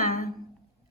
Olá!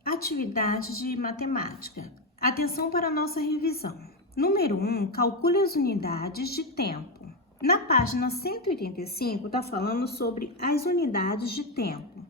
Atividade de matemática. Atenção para a nossa revisão. Número 1, calcule as unidades de tempo. Na página 185, está falando sobre as unidades de tempo.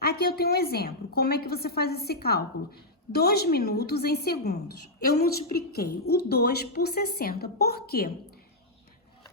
Aqui eu tenho um exemplo. Como é que você faz esse cálculo? 2 minutos em segundos. Eu multipliquei o 2 por 60. Por quê?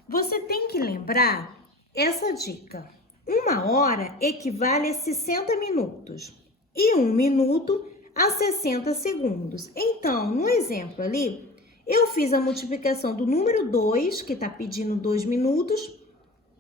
Você tem que lembrar essa dica. 1 hora equivale a 60 minutos e 1 minuto a 60 segundos. Então, no exemplo ali, eu fiz a multiplicação do número 2, que está pedindo 2 minutos,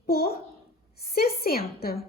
por 60,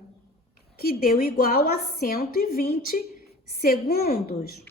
que deu igual a 120 segundos.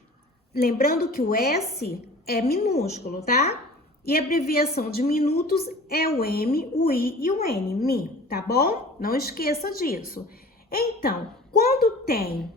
Lembrando que o S é minúsculo, tá? E a abreviação de minutos é o M, o I e o N, Mi, tá bom? Não esqueça disso. Então, quando tem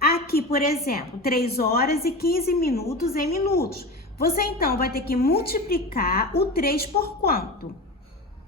aqui, por exemplo, 3 horas e 15 minutos em minutos, você então vai ter que multiplicar o 3 por quanto?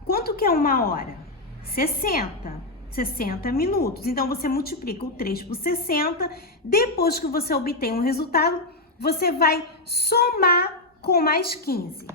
Quanto que é 1 hora? 60 minutos. Então, você multiplica o 3 por 60. Depois que você obtém um resultado, você vai somar com mais 15.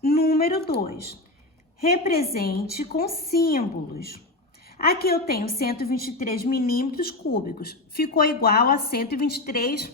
Número 2, represente com símbolos. Aqui eu tenho 123 milímetros cúbicos, ficou igual a 123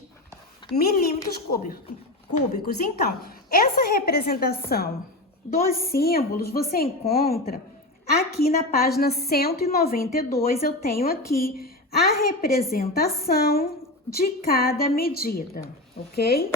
milímetros cúbicos. Então, essa representação dos símbolos você encontra aqui na página 192, eu tenho aqui a representação de cada medida, ok?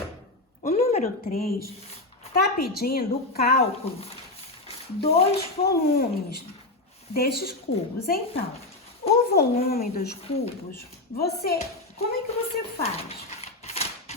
O número 3... está pedindo o cálculo dos volumes destes cubos. Então, o volume dos cubos, como é que você faz?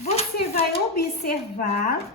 Você vai observar,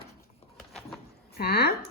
tá?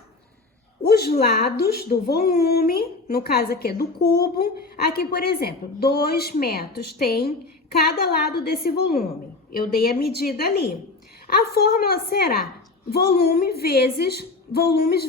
Os lados do volume, no caso aqui é do cubo. Aqui, por exemplo, 2 metros tem cada lado desse volume. Eu dei a medida ali. A fórmula será volumes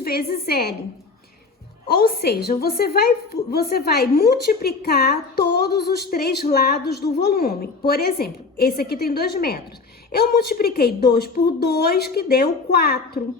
vezes L. Ou seja, você vai multiplicar todos os 3 lados do volume. Por exemplo, esse aqui tem 2 metros. Eu multipliquei 2 por 2, que deu 4.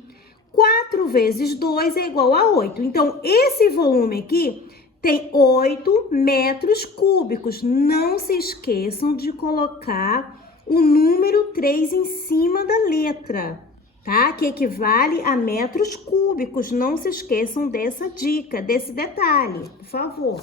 4 vezes 2 é igual a 8. Então, esse volume aqui tem 8 metros cúbicos. Não se esqueçam de colocar o número 3 em cima da letra, tá? Que equivale a metros cúbicos. Não se esqueçam dessa dica, desse detalhe, por favor.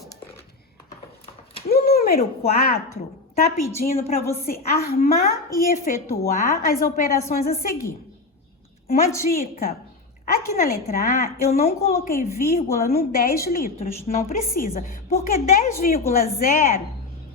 No número 4, tá pedindo para você armar e efetuar as operações a seguir. Uma dica: aqui na letra A, eu não coloquei vírgula no 10 litros, não precisa, porque 10,0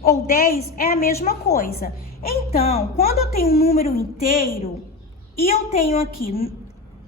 ou 10 é a mesma coisa. Então, quando eu tenho um número inteiro e eu tenho aqui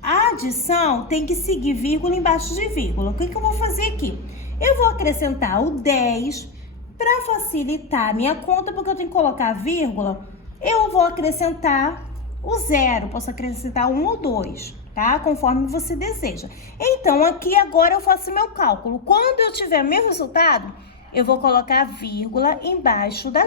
a adição, tem que seguir vírgula embaixo de vírgula. O que eu vou fazer aqui? Eu vou acrescentar o 10 para facilitar a minha conta, porque eu tenho que colocar vírgula. Eu vou acrescentar o 0, posso acrescentar 1 ou 2, tá? Conforme você deseja. Então, aqui agora eu faço meu cálculo. Quando eu tiver meu resultado, eu vou colocar vírgula embaixo da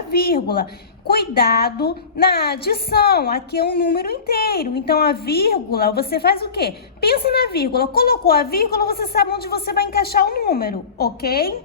vírgula. Cuidado na adição, aqui é um número inteiro. Então, a vírgula, você faz o quê? Pensa na vírgula. Colocou a vírgula, você sabe onde você vai encaixar o número, ok?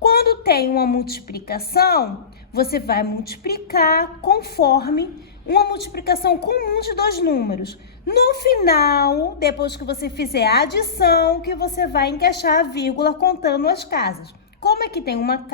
Quando tem uma multiplicação, você vai multiplicar conforme uma multiplicação comum de 2 números. No final, depois que você fizer a adição, que você vai encaixar a vírgula contando as casas. Como é que tem uma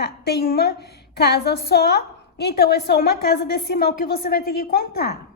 casa só, então é só uma casa decimal que você vai ter que contar.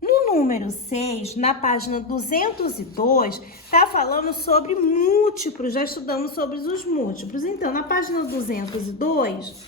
No número 6, na página 202, tá falando sobre múltiplos, já estudamos sobre os múltiplos. Então, na página 202,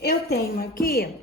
eu tenho aqui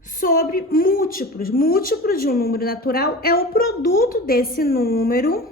sobre múltiplos. Múltiplos de um número natural é o produto desse número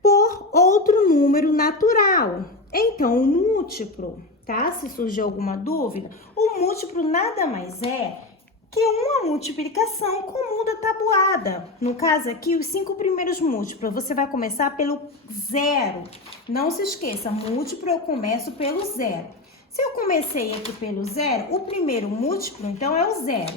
por outro número natural. Então, o múltiplo, tá? Se surgir alguma dúvida, o múltiplo nada mais é que uma multiplicação comum da tabuada. No caso aqui, os 5 primeiros múltiplos, você vai começar pelo 0. Não se esqueça, múltiplo eu começo pelo 0. Se eu comecei aqui pelo 0, o primeiro múltiplo, então, é o 0.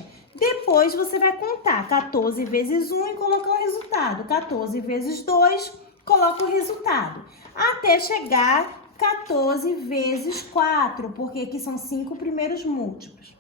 Depois, você vai contar 14 vezes 1 e colocar o resultado. 14 vezes 2, coloca o resultado. Até chegar 14 vezes 4, porque aqui são 5 primeiros múltiplos.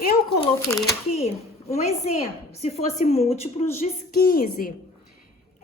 Eu coloquei aqui um exemplo. Se fosse múltiplos de 15,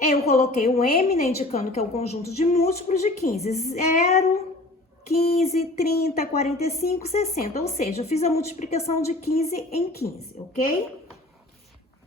eu coloquei um M, né, indicando que é o conjunto de múltiplos de 15. 0, 15, 30, 45, 60. Ou seja, eu fiz a multiplicação de 15 em 15, ok?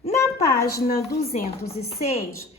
Na página 206,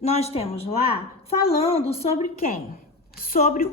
nós temos lá falando sobre quem? Sobre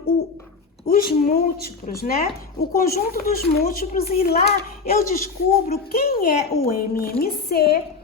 os múltiplos, né? O conjunto dos múltiplos, e lá eu descubro quem é o MMC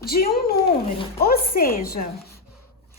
de um número. Ou seja,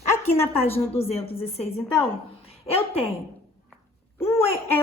aqui na página 206, então, eu tenho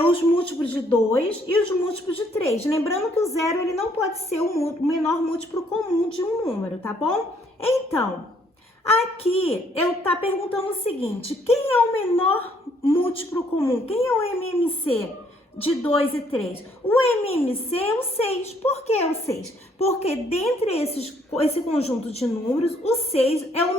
os múltiplos de 2 e os múltiplos de 3. Lembrando que o 0 ele não pode ser o menor múltiplo comum de um número, tá bom? Então, aqui eu tá perguntando o seguinte: quem é o menor múltiplo comum? Quem é o MMC de 2 e 3? O MMC é o 6. Por que é o 6? Porque dentre esse conjunto de números, o 6 é o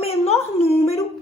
menor número,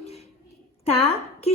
tá? Que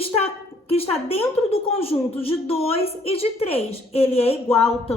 está dentro do conjunto de 2 e de 3. Ele é igual,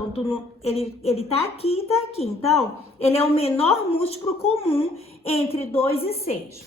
ele tá aqui e tá aqui. Então, ele é o menor múltiplo comum entre 2 e 6.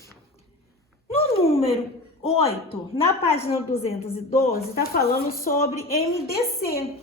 No número 8, na página 212, tá falando sobre MDC,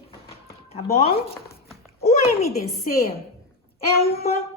tá bom? O MDC é uma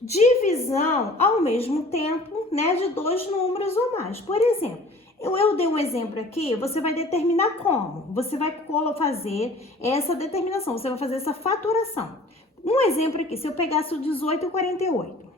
divisão ao mesmo tempo, né, de dois números ou mais. Por exemplo, eu dei um exemplo aqui, você vai determinar como? Você vai fazer essa determinação, você vai fazer essa fatoração. Um exemplo aqui, se eu pegasse o 18 e o 48.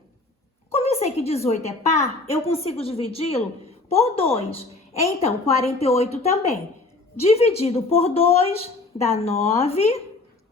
Como eu sei que 18 é par, eu consigo dividi-lo por 2. Então, 48 também. Dividido por 2 dá 9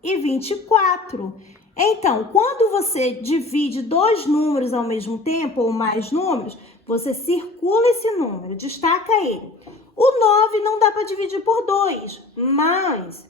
e 24. Então, quando você divide dois números ao mesmo tempo, ou mais números, você circula esse número, destaca ele. O 9 não dá para dividir por 2, mas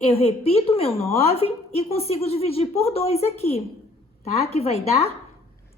eu repito meu 9 e consigo dividir por 2 aqui, tá? Que vai dar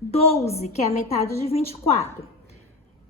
12, que é a metade de 24.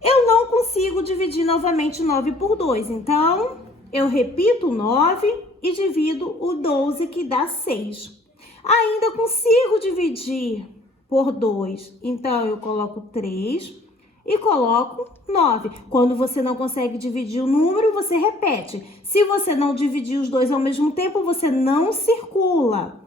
Eu não consigo dividir novamente 9 por 2, então eu repito o 9 e divido o 12, que dá 6. Ainda consigo dividir por 2, então eu coloco 3 e coloco 9. Quando você não consegue dividir o número, você repete. Se você não dividir os dois ao mesmo tempo, você não circula.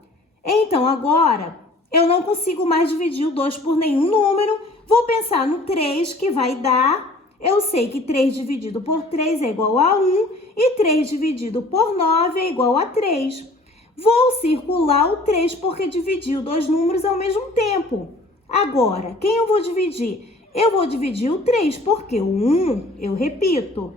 Então, agora, eu não consigo mais dividir o 2 por nenhum número. Vou pensar no 3, que vai dar... Eu sei que 3 dividido por 3 é igual a 1 e 3 dividido por 9 é igual a 3. Vou circular o 3 porque dividiu dois números ao mesmo tempo. Agora, quem eu vou dividir? Eu vou dividir o 3 porque o 1, eu repito,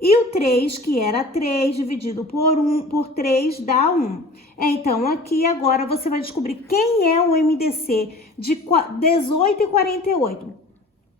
e o 3, que era 3 dividido por 3 dá 1. Então, aqui agora você vai descobrir quem é o MDC de 18 e 48.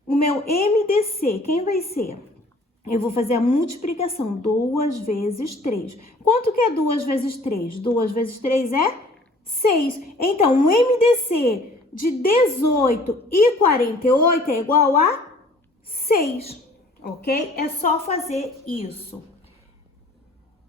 O meu MDC, quem vai ser? Eu vou fazer a multiplicação, 2 vezes 3. Quanto que é 2 vezes 3? 2 vezes 3 é 6. Então, o MDC de 18 e 48 é igual a 6, ok? É só fazer isso.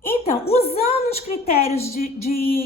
Então, usando os critérios de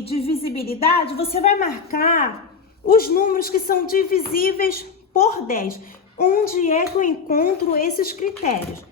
divisibilidade, você vai marcar os números que são divisíveis por 10. Onde é que eu encontro esses critérios?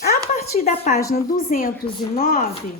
A partir da página 209,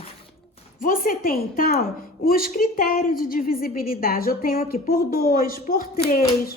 você tem, então, os critérios de divisibilidade. Eu tenho aqui por 2, por 3,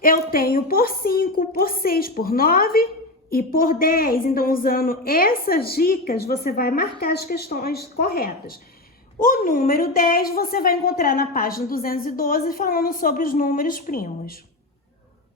eu tenho por 5, por 6, por 9 e por 10. Então, usando essas dicas, você vai marcar as questões corretas. O número 10 você vai encontrar na página 212, falando sobre os números primos.